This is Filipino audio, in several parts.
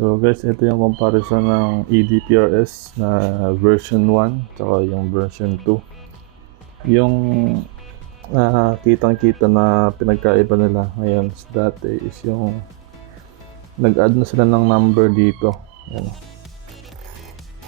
So guys, ito yung comparison ng EDPRS na version 1 tsaka yung version 2. Yung kitang-kita na pinagkaiba nila ngayon sa dati is yung nag-add na sila ng number dito. Yan.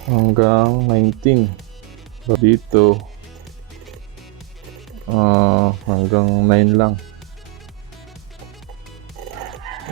Hanggang 19. So dito hanggang 9 lang.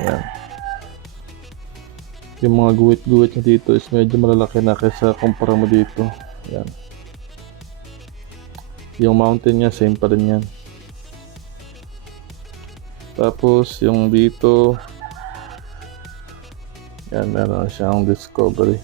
Yan. Yung mga guhit-guhit niya dito is medyo malalaki na kaysa kumpara mo dito. Yan. Yung mountain niya same pa rin yan. Tapos yung dito, yan, meron siyang discovery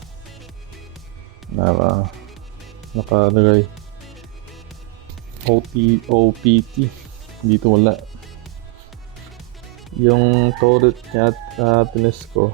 na nakalagay OPT. Dito wala. Yung turret niya at tines ko,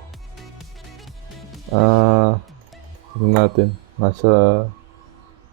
natin nasa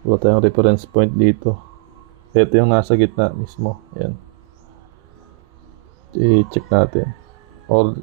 wala tayong reference point dito. Ito yung nasa gitna mismo. Yan, i-check natin, or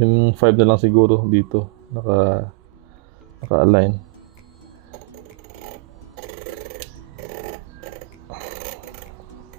yung 5 na lang siguro dito naka-align.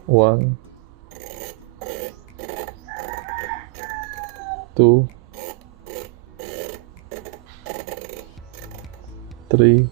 One, two, 3,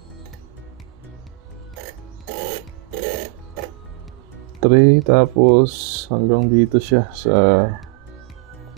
tapos hanggang dito siya sa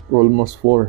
almost 4.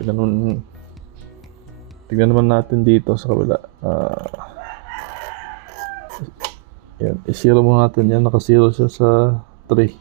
Tignan naman natin dito sa kabila. Yan, i-zero mo natin yan. Naka-zero siya sa 3.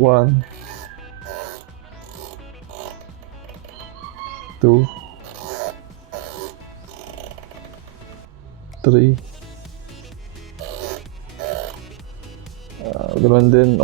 1, 2, 3. Ganoon din,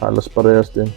halos parehas din.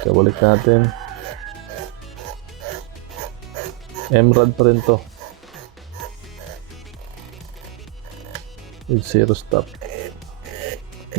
So, balik natin. Emerald pa rin to with 0 stop.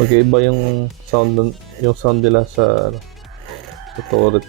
Magkaiba yung sound nila sa turret.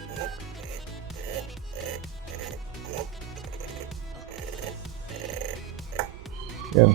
Yan,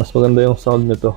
mas maganda yung sound nito.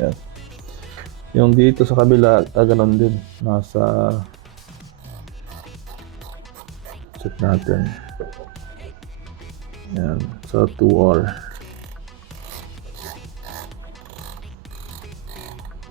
Yan. Yung dito sa kabila, ganon din. Nasa check natin. Yan, sa 2R.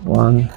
1.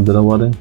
Dalawa rin.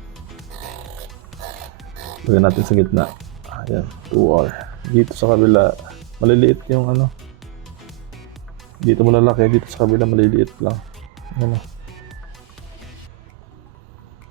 Lagyan natin sa gitna. Ayan, 2R. Dito sa kabila, maliliit yung dito malalaki, dito sa kabila maliliit lang. Ayan.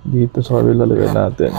Dito sa kabila lagyan natin.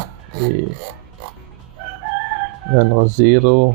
Ayan, naka 0.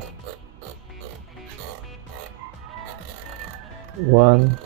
1.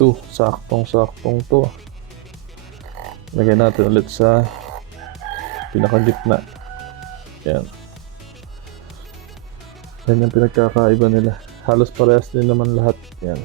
2. Saktong to. Lagyan natin ulit sa pinakagitna. Yan. Yan yung pinagkakaiba nila. Halos parehas din naman lahat. Yan.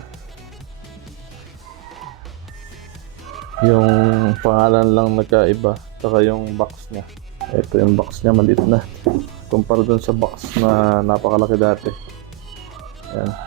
Yung pangalan lang nagkaiba. Saka yung box niya. Ito yung box niya, maliit na. Kumpara dun sa box na napakalaki dati. Yan.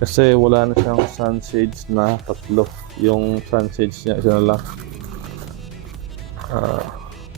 Kasi wala na siyang sunshades na 3. Yung sunshades niya, isa na lang.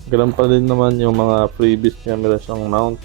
Ganun pa din naman yung mga previous niya. Meron siyang mount,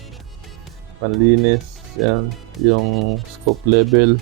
panlinis, yan, yung scope level.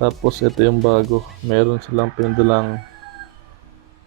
Tapos ito yung bago. Meron silang pindulang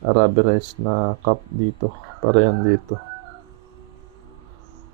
rubberized na cup dito. Para yan dito.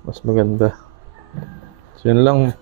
Mas maganda. So yun lang.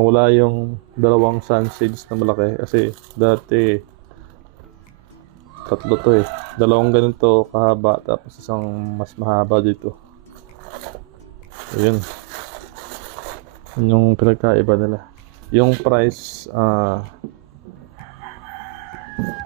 Wala yung dalawang sunshades na malaki kasi dati 3 to 2 ganito kahaba tapos isang mas mahaba dito. So, yun yung pinagkaiba nila. Yung price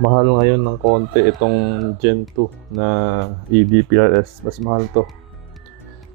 Mahal ngayon ng konti itong Gen 2 na EDPRS. Mas mahal to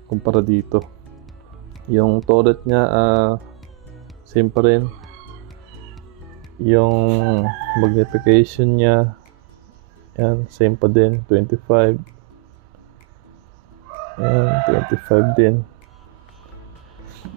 kumpara dito. Yung turret niya same pa rin. Yung magnification niya yan, same pa din, 25. Yan, 25 din.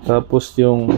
Tapos yung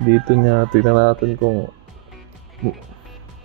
dito niya, tingnan natin kung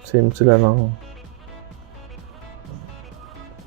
same sila ng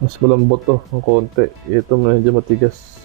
mas malambot to ng konti. Ito medyo matigas.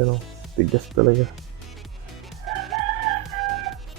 Yan o, tigas talaga.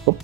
Op.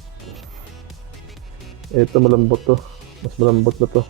Ito malambot to. Mas malambot na to.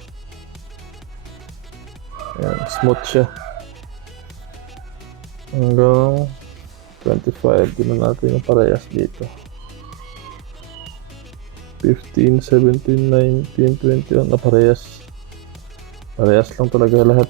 Yan, smooth siya. Hanggang 25. Tingnan natin yung parehas dito. 15, 17, 19, 21 na parehas. Parehas lang talaga lahat.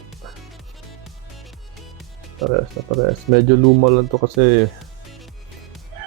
Parehas na parehas. Medyo luma lang to kasi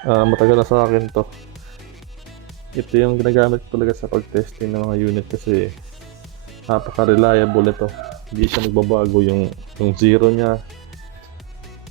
matagal na sa akin to. Ito yung ginagamit ko talaga sa pag-testing ng mga unit kasi napaka-reliable ito. Hindi siya magbabago yung zero niya.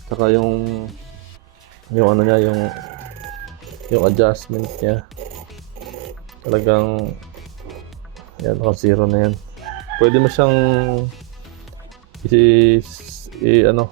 Saka yung ano niya, yung adjustment niya. Talagang yan, naka-zero na yan. Pwede mo siyang ano,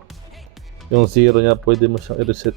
yung zero niya, pwede mo siyang i-reset.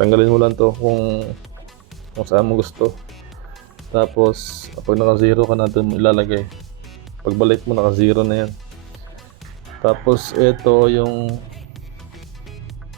Tanggalin mo lang to kung saan mo gusto. Tapos pag naka-zero ka na, doon mo ilalagay. Pagbalik mo, naka-zero na yan. Tapos ito yung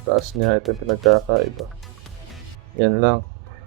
taas niya, ito yung pinagkakaiba. Yan lang,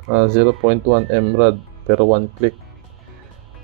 0.1 mRAD pero 1 click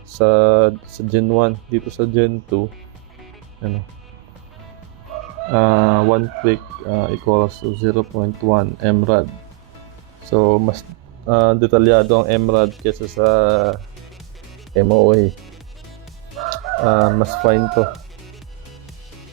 sa Gen 1. Dito sa Gen 2 ano, 1 click equals to 0.1 mRAD. So mas detalyado ang mRAD kesa sa MOA. Mas fine to,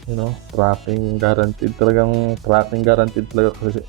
you know, tracking guaranteed, talagang tracking guaranteed talaga kasi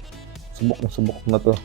subok na to.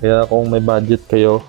Kaya kung may budget kayo,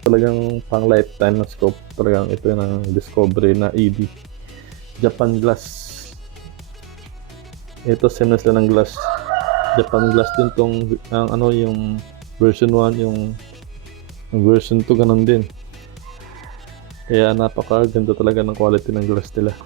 talagang pang lifetime na scope, talagang ito ng Discovery na ED Japan glass. Ito same na sila ng glass, Japan glass din tong ano, yung version 1, yung version 2 ganun din. Kaya napakaganda talaga ng quality ng glass nila.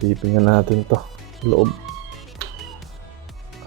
Silipin nga natin to loob.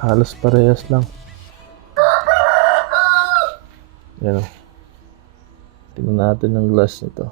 Halos parehas lang. Yan o. Tingnan natin ang glass nito.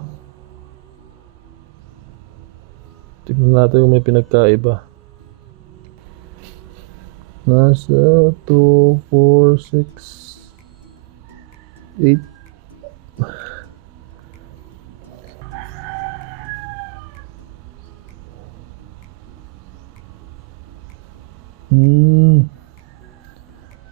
Tingnan natin kung may pinagkaiba. Nasa 2, 4, 6, 8.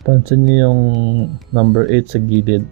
Pansin niyo yung number 8 sa gilid.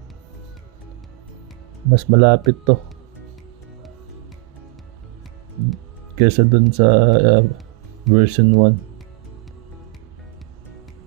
Mas malapit to kaysa dun sa version 1.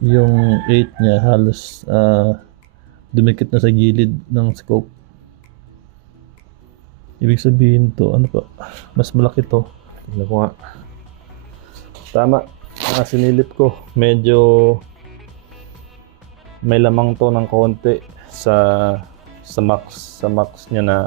Yung 8 niya halos dumikit na sa gilid ng scope. Ibig sabihin to, ano pa, mas malaki to. Tingnan ko nga. Tama, sinilip ko. Medyo may lamang to ng konti sa max niya na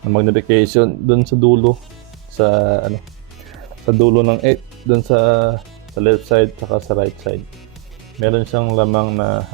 magnification doon sa dulo, sa ano, sa dulo ng 8, doon sa left side saka sa right side. Meron siyang lamang na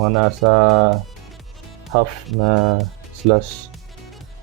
mga nasa half na slash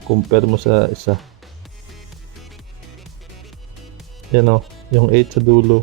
compare mo sa isa. Yan o, yung 8 sa dulo,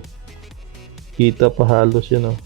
kita pa halos yan o.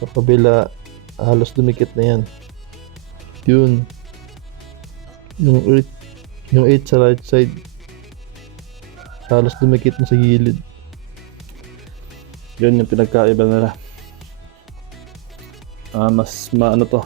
Sa kabila, halos dumikit na yan. Yun. Yung 8 sa right side, halos dumikit na sa gilid. Yun yung pinagkaiba nila. Mas maano to,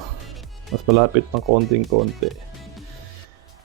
mas malapit ng konting-konti.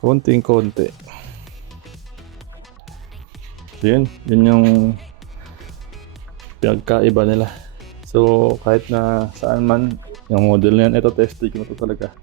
Konting-konti. Yun yung pinagkaiba nila. So kahit na saan man Yung model na yan, ito testing ko na to talaga.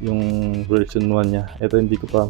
Yung version 1 niya. Ito hindi ko pa,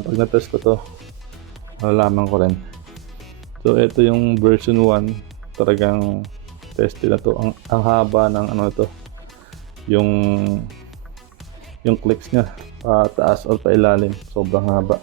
pag na-test ko to, malalaman ko rin. So ito yung version 1, talagang tested na to. Ang haba ng ano to, yung clicks niya, pa taas or pa ilalim, sobrang haba.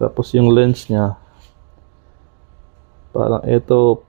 Tapos yung lens niya, parang ito,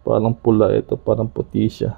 parang pula, ito parang puti siya.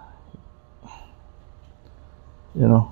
You know,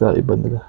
kaiba nila.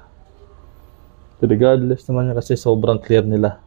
Regardless naman kasi sobrang clear nila.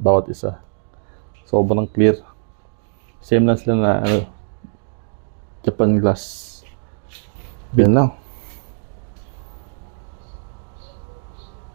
Bawat isa. Sobrang clear. Same lang sila na Japan glass. Yan lang.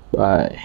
Bye.